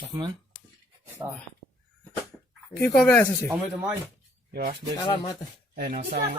Tá fumando? Tá. Que cobra é essa, Chico? Aumenta mais? Eu acho que deve Ela ser. mata. É, não, sai.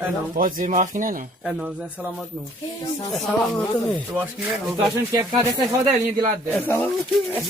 É não. Pode ser, mas acho que não é não. É não, não é salamata não. Essa lá mata mesmo. Eu acho que não é não. Eu tô achando que é por causa dessas rodelinhas de lado dela. A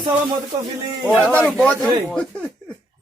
salamata que eu vi ali. Olha, tá no bote,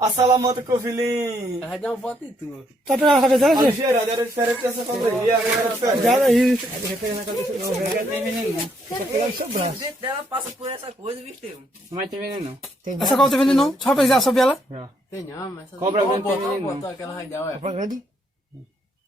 A salamata que eu vi ali. Ela vai dar um voto em tu. Tá pegando a cabeça dela, A Chico? ligeirada era diferente dessa família. Agora era diferente. Cuidado aí. Deixa pegar na cabeça não, já tem veneno não. Vou pegar no seu O braço. dentro dela passa por essa coisa, visteu? Não vai ter veneno não. Essa cobra tá vendo não? Só pesquisar sobre ela? Já. Tem não, mas essa Cobra grande tem botou, veneno, botou aquela radial, é. Cobra grande?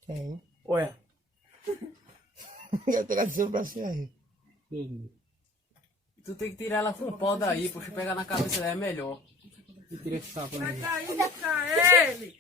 Tem. Olha. Ia pegar do seu braço aí. Tu tem que tirar ela com o pau daí, puxa, pegar na cabeça dela é melhor. E tira esse sapo aí.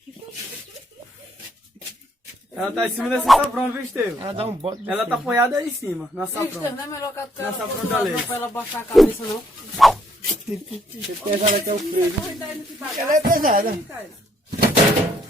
Ela tá em cima desse saprão, viu, Estevam? Ela dá um bote. Ela tá apoiada aí em cima, na Não saprão. é melhor que a Nessa cara fruta ali. não pra ela baixar a cabeça, não. Pesada até o freio. Ela é pesada.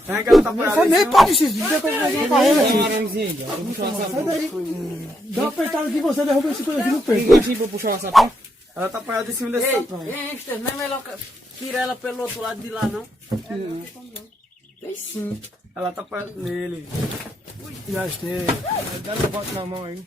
É que ela tá apoiada Só aí em nem cima. pode, Chico. Não tem como fazer uma carreira, Dá uma Chico. aramezinha aí, ó. Vou puxar o Sai sapão. daí. Dá uma apertada de você, derruba esse coisa aqui no peito. Liga assim pra eu puxar o sapão. Ela tá apoiada em cima desse Ei, saprão. Esther, não é melhor tirar ela pelo outro lado de lá, não? Tem sim. Ela tá apoiada nele. Já esteja. Dá um bote na mão aí.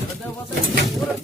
Ela deu uma volta de segura.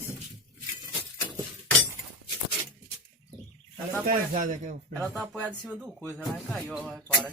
Ela tá pesada aqui. Ela tá apoiada em cima do coisa, ela vai cair, ó, vai parar.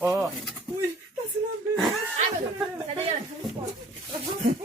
Ó,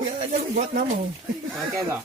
Ela deu um bote na mão. Vai quedar.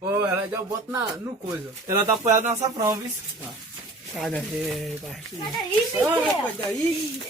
ó, ela deu um bote no coisa. Ela tá apoiada na saprão, viu? Sai daí, baixinho. Sai daí.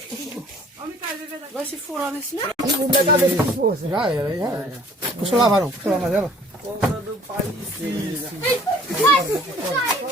Vai se furar nesse Vou pegar a cabeça de força. Já era. Puxa o lavarão, puxa o lavar dela. Cobra do pai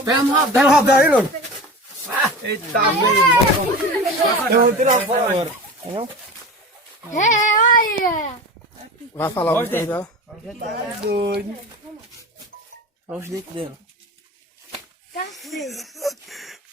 pé no rabo. Dá no rabo aí, Louro. Eita, velho. Eu vou tirar fora agora. Entendeu? olha! Vai falar alguma coisa dela. Tá doido. Olha os dentes dela.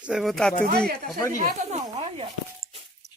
Você vai botar tudo. Tá cheio de rata não, olha.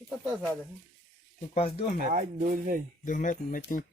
Tá pesada. Tem quase 2 metros. Ai, doido, velho. 2 metros, 1 metro.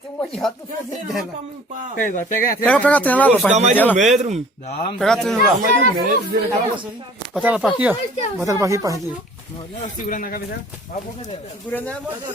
Tem um monte de rato no Tem presente uma dela. pra montar. Pega, vai pegar. Pega a trena lá, Poxa, dá papai. mais de um metro, mano. Dá, Pega a trena lá. Mais de um metro. Vira aqui. Bota ela pra aqui, ó. Bota ela pra aqui pra gente. Não, segurando na cabeça dela. A boca dela. Segurando ela, bota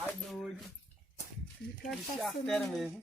Ai, doido. Artera mesmo.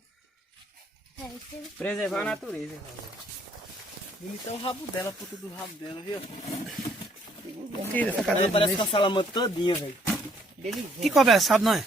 Preservar a natureza. Bonitão o rabo dela, a puta do rabo dela, viu? Tira essa Ela cadeira. parece com a salamanta todinha, velho. Que cobra é essa, sabe, não é?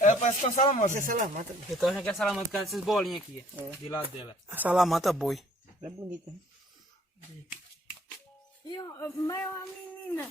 Ela parece com a salamanta. Essa salamata. Eu tô achando que é salamandra com essas bolinhas aqui, de lado dela. Salamata boi. É bonita. Mas uma menina.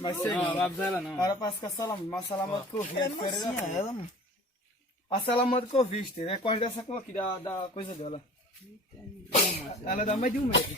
Mas você Não, lábios ela não. Ela parece com a salamanta. Mas a salamanta que eu vi. É É diferente macia da ela, mano. A salamandra que eu vi, Steve, é quase dessa cor aqui, da coisa dela. Ela dá mais de um metro.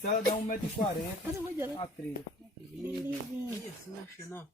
Se ela dá 1,40 m, a trilha. Isso, não mexe não.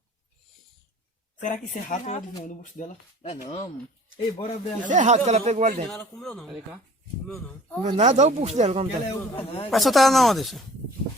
Será que isso é rato ou adivinha no busto dela? É não, mano. Ei, bora ver Isso ela. é errado que ela Não, pegou ali não, dentro. ela comeu não. Olha cá. Comeu não. Não vê nada, olha o busto dela como tá. Ela é o... Vai soltar ela na onda, deixa.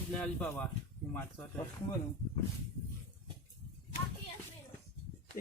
Leva ali pra baixo. O mato só atrás. Acho que não.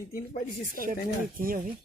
Tem vai dizer esse É cara tem, né? bonitinha, viu?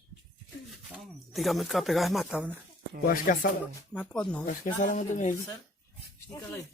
Antigamente que ela pegava e matava, né? Eu acho que é a salamandra. Mas pode não. Acho que é a salamandra mesmo. Sério? Estica ela aí.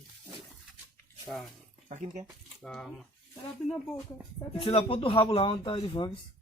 Calma, Aqui não quer? calma. Ela abre na boca. Você lá ponto do rabo lá onde tá de Vanves.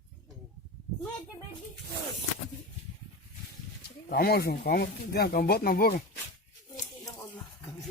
Calma, João, calma. Calma, bota na boca.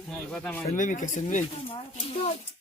Aí, bota a mão Você não aí. vem, Mica, você não vem?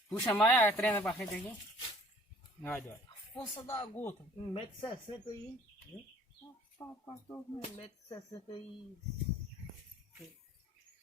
Puxa mais a trena pra frente aqui. Vai, dói. Força da gota. 1,60 m aí. 1,60 m aí.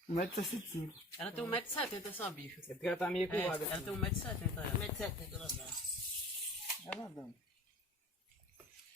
1,65 m. Ela tem 1,70 m essa bicha. É porque ela tá meio É, curvada. ela tem 1,70 m. 1,70 m ela dá. Ela dá.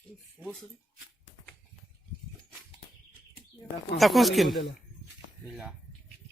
Tem força, né? Tá quantos quilos? Sei lá.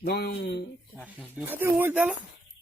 Dá um... Acho que uns 2. Cadê o olho dela?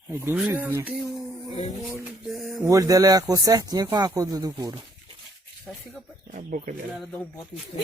É bem miudinho. Tem o olho dela. O olho dela é a cor certinha com a cor do couro. Só fica pra... A boca dela. Ela dá um bote em tudo.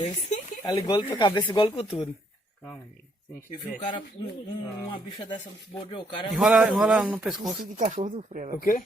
Ela engole tua cabeça, engole com tudo. Calma, amigo. Sem Eu vi um cara, uma bicha dessa mordeu o cara. Enrola no pescoço. de cachorro do freio. O quê?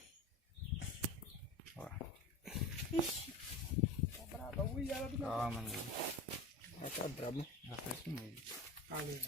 Calma, mano. Tá brabo. Já faz com ele.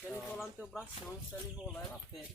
Se ela enrolar no teu bração, se ela enrolar, ela pega.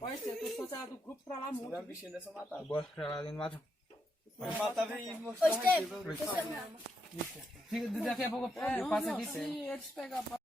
Olha, eu tô soltando do grupo pra lá muito. Dá um bichinho dessa matada. Bora pra lá dentro do mato. Mas matava e mostrava Fica, daqui a pouco eu passo aqui. Se eles pegar pra...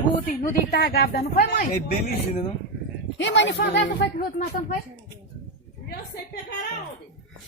Ruth, no dia que tava grávida, não foi, mãe? É bem lisinda, não? E mãe, não foi dessa, foi que Ruth matou, não foi?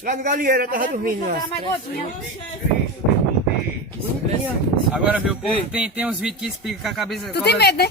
Lá no galinheiro, eu tava dormindo lá. Ela mais gordinha. Agora, viu, povo, tem uns vídeos que explicam que a cabeça... Tu tem medo, né?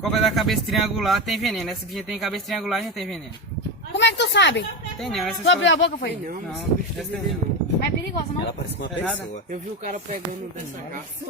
Cobra da cabeça triangular tem veneno. Essa bichinha tem cabeça triangular e não tem veneno. Como é que tu sabe? Tem não, essa Tu abriu a boca, foi? Não, essa tem não. Mas é perigosa, não? Parece uma pessoa. Eu vi o cara pegando dessa garça.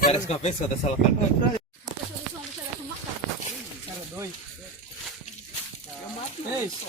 Parece uma pessoa dessa localidade.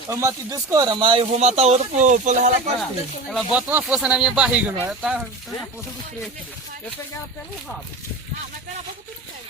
Eu matei duas coras, mas eu vou matar outra pra levar ela pra frente. Ela bota uma força na minha barriga, mano. Ela tá na força dos três. Eu peguei ela pelo rabo. Ah, mas pela boca tu não pega.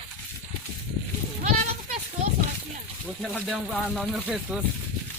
Olha ela no pescoço, assim, ó. Porque ela deu um nó no meu pescoço.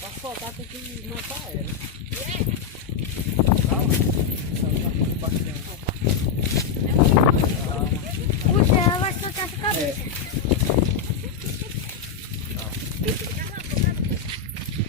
Pra soltar tem que matar ela. Puxa, ela vai soltar essa cabeça.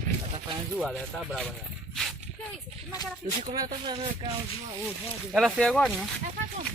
Ela tá fazendo zoada, ela tá brava já. Que é isso? Como é que ela Eu fica? sei como ela tá fazendo aquela ela fez agora, né? Ela faz como?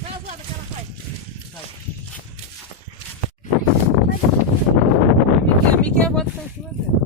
Qual zoada que ela faz? A Mickey é a bota em cima dela.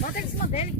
Bota ele em cima dele.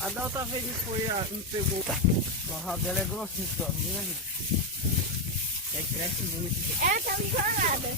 A da outra vez foi a me pegou. O rabo dela é grossinho só, viu, gente? É cresce muito. Ela tá enganada.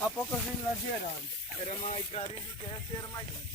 Há pouco eu vim lá de Herado. Era mais clarinho do que essa e era mais grande.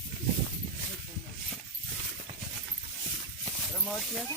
Era maior que essa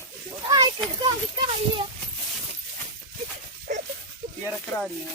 Ai, que caía. e era clarinha.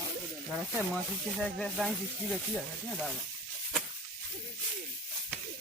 Agora essa é mansa, se quisesse dar investida aqui, ó, já tinha dado.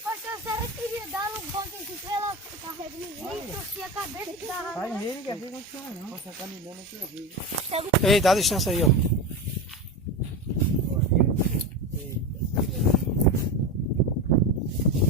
Porque a senhora queria dar um ponto de ela carrega ninguém, torcia a cabeça e dava. Vai nele que assim não tinha não. Você caminhando aqui, eu vi. Ei, dá a distância aí, ó.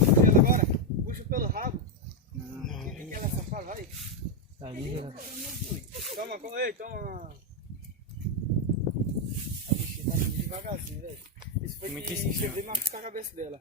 Puxa ela agora. Puxa pelo rabo. O que ela safada? Vai. Tá ligeira. Toma, ei, toma. A bichinha tá indo devagarzinho, velho. Isso foi Muito que espinho. eu vi machucar a cabeça dela.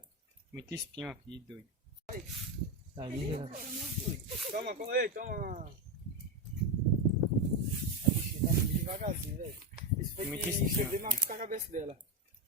Muito espinho aqui, doido. Tá ligeira. Toma, ei, toma. A bichinha tá indo devagarzinho, velho. Isso foi Muito que espinho. eu vi machucar a cabeça dela.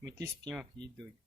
Muito espinho aqui, doido.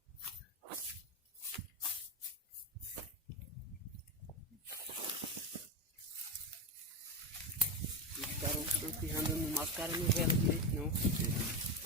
Os caras estão pirrando no mato, os caras não velam direito não.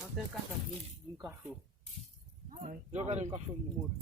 Não tem carta aqui de um cachorro. Jogaram o cachorro no muro.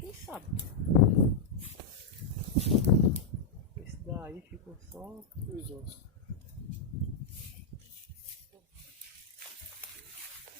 Quem sabe? Esse daí ficou só Os outros.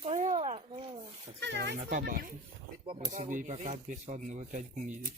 Olha lá, olha lá. Não é pra baixo. Vou subir aí pra casa do pessoal de novo atrás de comida.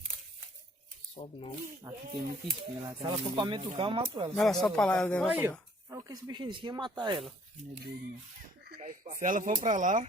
sobe não. Aqui tem muita espinha lá. Se ela for pra metucar, eu mato ela. Vai lá, só pra lá. ela vai Aí, pra ó. lá. Olha o que esse bichinho disse que ia matar ela. Se ela for pra lá,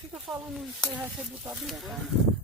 Fica falando isso, você vai ser botado em casa.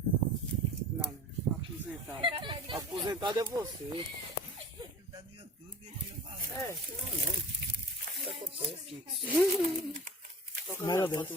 não, aposentado. Aposentado é você.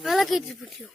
Olha aqui, tipo, tio.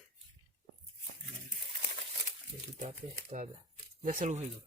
Aqui tá apertada. Desce a luz aí.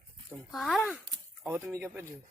Para. A outra amiga pediu.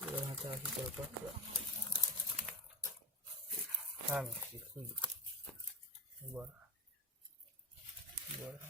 Vou levantar aqui pra cá. Ah, meu filho, cuida. Vambora. Vambora.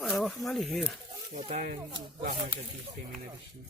Ah, ela foi mais ligeira. Vou botar o garrancho aqui, termina a bichinha.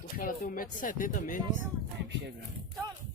Poxa, ela tem 1,70 m mesmo. Sempre chegando.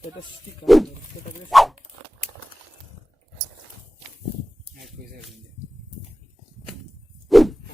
Tenta se esticando, agora. Tenta crescer. É coisa linda.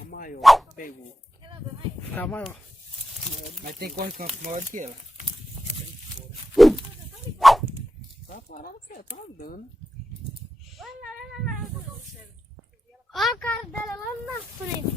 A maior, pegou. É a maior. Mas tem corre-campo maior do que ela. Tá parado, filho, tá andando. Olha a cara dela lá na frente.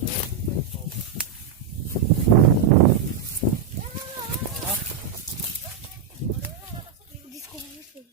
Desculpa, não sei.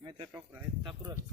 Mas vai procurar, tá por ali.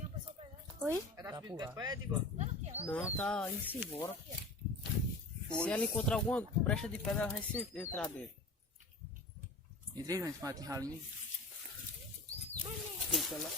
Oi? Tá por lá. Não, tá indo embora. Se ela encontrar alguma brecha de pedra, ela vai se entrar dentro. Entrei no espaço em ralinho. Fica lá.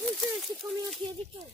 Não sei, esse caminho aqui é de quê?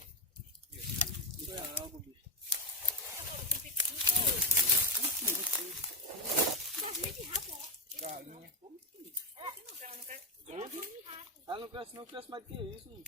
Ela não cresce, não cresce mais do que isso. Hein?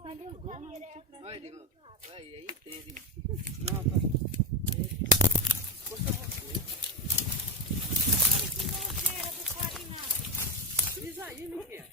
Vai, Diego. Vai, aí entende. Não, tá. Diz aí, meu filho.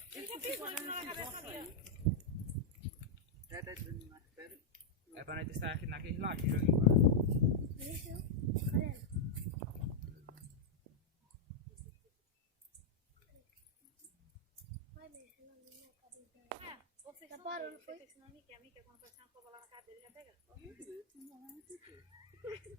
É pra nós testar aqui naquele lagueiro. Tá parando, foi?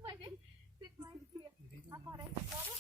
Vai ver? Aparece fora.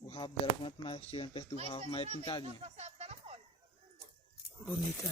O rabo dela, quanto mais chegando perto do rabo, mais é pintadinho. Bonita.